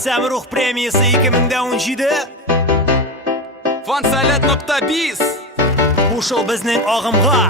Самрух премиясы 2017. Фансалят.biz. Ушел біздің оғымға.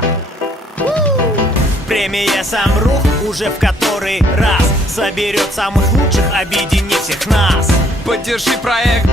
Премия Самрух уже в который раз соберет самых лучших, объединив всех нас. Поддержи проект,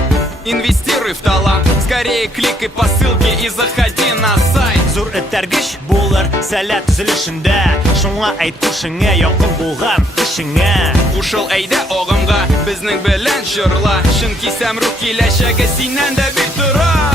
инвестируй в талант. Скорее кликай по ссылке и заходи на сайт. Зур эттергіш болар сәләт түзілішінде. Шуңа айтушыңа яқын болған кішіңе. Ушыл әйдә оғымға, біздің белән жырла. Чөнки Самрух киләчәге синнән дә бик тора.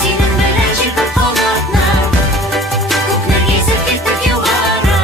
Синең белән җитеп калгатна, күкне гизеп киттек югары.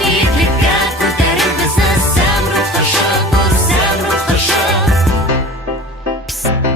Биеклеккә күтәреп безне Самрух ташы, бу Самрух ташы.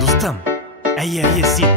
Дустым, әйе, син.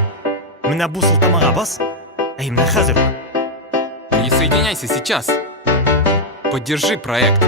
Менә бу сылтамаға бас. Менә хәзер. Присоединяйся сейчас. Поддержи проект.